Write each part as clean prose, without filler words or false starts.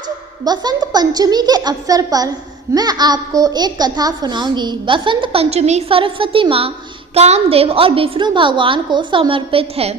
आज बसंत पंचमी के अवसर पर मैं आपको एक कथा सुनाऊंगी। बसंत पंचमी सरस्वती माँ, कामदेव और विष्णु भगवान को समर्पित है।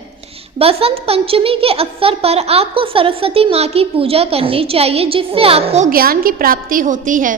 बसंत पंचमी के अवसर पर आपको सरस्वती माँ की पूजा करनी चाहिए, जिससे आपको ज्ञान की प्राप्ति होती है।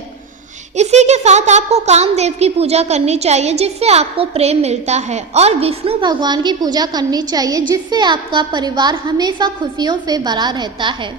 इसी के साथ आपको कामदेव की पूजा करनी चाहिए, जिससे आपको प्रेम मिलता है, और विष्णु भगवान की पूजा करनी चाहिए, जिससे आपका परिवार हमेशा खुशियों से भरा रहता है।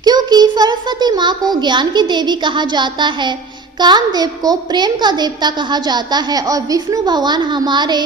क्योंकि सरस्वती माँ को ज्ञान की देवी कहा जाता है, कामदेव को प्रेम का देवता कहा जाता है, और विष्णु भगवान हमारे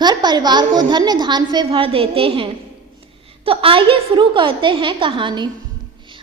घर परिवार को धन्य धान से भर देते हैं। तो आइए शुरू करते हैं कहानी।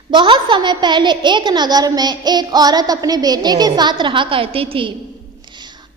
बहुत समय पहले एक नगर में एक औरत अपने बेटे के साथ रहा करती थी।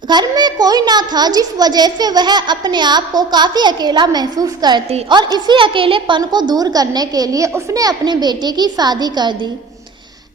घर में कोई ना था, जिस वजह से वह अपने आप को काफ़ी अकेला महसूस करती, और इसी अकेलेपन को दूर करने के लिए उसने अपने बेटे की शादी कर दी,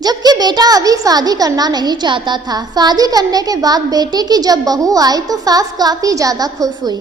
जबकि बेटा अभी शादी करना नहीं चाहता था। शादी करने के बाद बेटे की जब बहू आई तो सास काफ़ी ज़्यादा खुश हुई,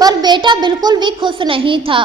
पर बेटा बिल्कुल भी खुश नहीं था।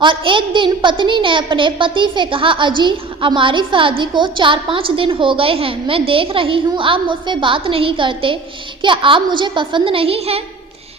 और एक दिन पत्नी ने अपने पति से कहा, अजी हमारी शादी को 4-5 दिन हो गए हैं, मैं देख रही हूँ आप मुझसे बात नहीं करते, क्या आप मुझे पसंद नहीं हैं?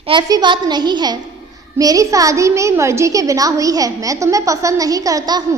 ऐसी बात नहीं है, मेरी शादी मेरी मर्जी के बिना हुई है, मैं तुम्हें पसंद नहीं करता हूँ,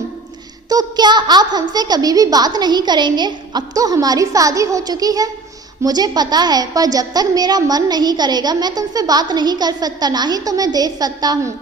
तो क्या आप हमसे कभी भी बात नहीं करेंगे? अब तो हमारी शादी हो चुकी है, मुझे पता है, पर जब तक मेरा मन नहीं करेगा मैं तुमसे बात नहीं कर सकता, ना ही तुम्हें देख सकता हूँ।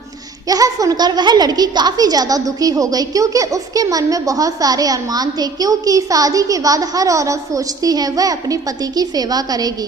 यह सुनकर वह लड़की काफ़ी ज़्यादा दुखी हो गई, क्योंकि उसके मन में बहुत सारे अरमान थे। क्योंकि शादी के बाद हर औरत सोचती है वह अपनी पति की सेवा करेगी।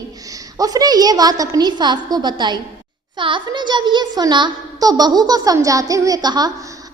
उसने ये बात अपनी सास को बताई। सास ने जब ये सुना तो बहू को समझाते हुए कहा,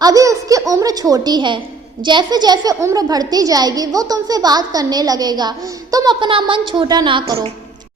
अभी उसकी उम्र छोटी है, जैसे जैसे उम्र बढ़ती जाएगी वो तुमसे बात करने लगेगा, तुम अपना मन छोटा ना करो।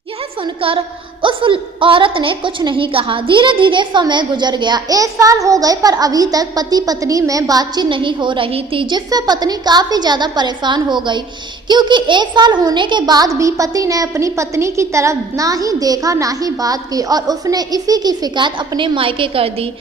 यह सुनकर उस औरत ने कुछ नहीं कहा। धीरे धीरे समय गुजर गया। 1 साल हो गए, पर अभी तक पति पत्नी में बातचीत नहीं हो रही थी, जिससे पत्नी काफ़ी ज़्यादा परेशान हो गई। क्योंकि 1 साल होने के बाद भी पति ने अपनी पत्नी की तरफ ना ही देखा ना ही बात की, और उसने इसी की शिकायत अपने मायके कर दी।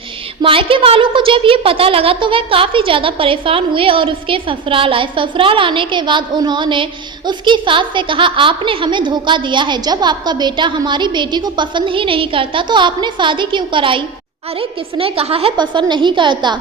मायके वालों को जब ये पता लगा तो वह काफ़ी ज़्यादा परेशान हुए और उसके ससुराल आए। ससुराल आने के बाद उन्होंने उसकी सास से कहा, आपने हमें धोखा दिया है, जब आपका बेटा हमारी बेटी को पसंद ही नहीं करता तो आपने शादी क्यों कराई? अरे किसने कहा है पसंद नहीं करता?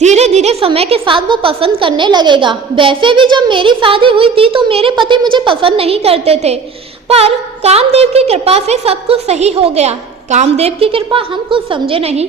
धीरे धीरे समय के साथ वो पसंद करने लगेगा। वैसे भी जब मेरी शादी हुई थी तो मेरे पति मुझे पसंद नहीं करते थे, पर कामदेव की कृपा से सब कुछ सही हो गया। कामदेव की कृपा हम कुछ समझे नहीं।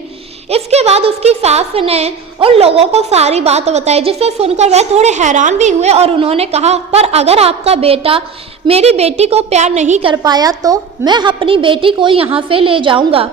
इसके बाद उसकी सास ने उन लोगों को सारी बात बताई, जिसे सुनकर वह थोड़े हैरान भी हुए, और उन्होंने कहा, पर अगर आपका बेटा मेरी बेटी को प्यार नहीं कर पाया तो मैं अपनी बेटी को यहाँ से ले जाऊँगा।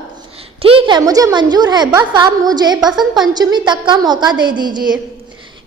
ठीक है, मुझे मंजूर है, बस आप मुझे बसंत पंचमी तक का मौका दे दीजिए।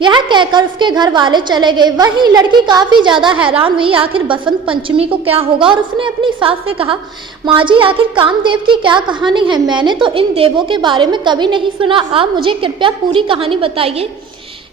यह कहकर उसके घर वाले चले गए। वहीं लड़की काफ़ी ज़्यादा हैरान हुई, आखिर बसंत पंचमी को क्या होगा, और उसने अपनी सास से कहा, माँ जी आखिर कामदेव की क्या कहानी है? मैंने तो इन देवों के बारे में कभी नहीं सुना, आप मुझे कृपया पूरी कहानी बताइए।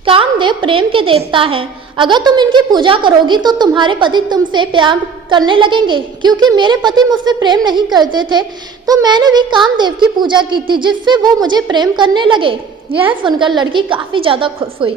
कामदेव प्रेम के देवता हैं, अगर तुम इनकी पूजा करोगी तो तुम्हारे पति तुमसे प्यार करने लगेंगे। क्योंकि मेरे पति मुझसे प्रेम नहीं करते थे तो मैंने भी कामदेव की पूजा की थी, जिससे वो मुझे प्रेम करने लगे। यह सुनकर लड़की काफ़ी ज़्यादा खुश हुई,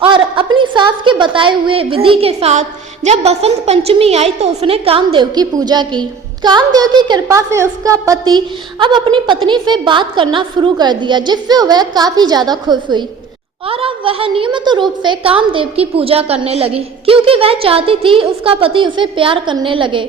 और अपनी सास के बताए हुए विधि के साथ जब बसंत पंचमी आई तो उसने कामदेव की पूजा की। कामदेव की कृपा से उसका पति अब अपनी पत्नी से बात करना शुरू कर दिया, जिससे वह काफ़ी ज़्यादा खुश हुई, और अब वह नियमित रूप से कामदेव की पूजा करने लगी, क्योंकि वह चाहती थी उसका पति उसे प्यार करने लगे।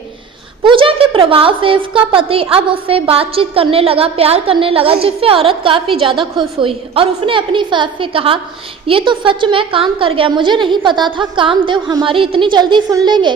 पूजा के प्रभाव से उसका पति अब उससे बातचीत करने लगा, प्यार करने लगा, जिससे औरत काफ़ी ज़्यादा खुश हुई, और उसने अपनी सास से कहा, ये तो सच में काम कर गया, मुझे नहीं पता था कामदेव हमारी इतनी जल्दी सुन लेंगे।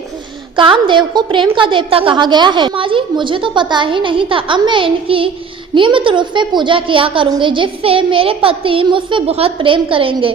कामदेव को प्रेम का देवता कहा गया है। माँ जी मुझे तो पता ही नहीं था, अब मैं इनकी नियमित रूप से पूजा किया करूँगी, जिससे मेरे पति मुझसे बहुत प्रेम करेंगे।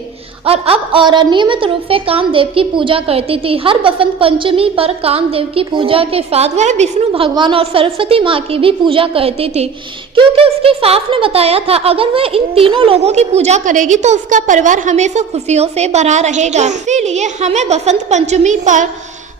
और अब औरत नियमित रूप से कामदेव की पूजा करती थी। हर बसंत पंचमी पर कामदेव की पूजा के साथ वह विष्णु भगवान और सरस्वती माँ की भी पूजा करती थी, क्योंकि उसकी सास ने बताया था अगर वह इन तीनों लोगों की पूजा करेगी तो उसका परिवार हमेशा खुशियों से भरा रहेगा। इसीलिए हमें बसंत पंचमी पर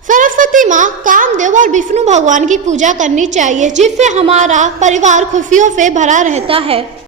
सरस्वती माँ, कामदेव और विष्णु भगवान की पूजा करनी चाहिए, जिससे हमारा परिवार खुशियों से भरा रहता है।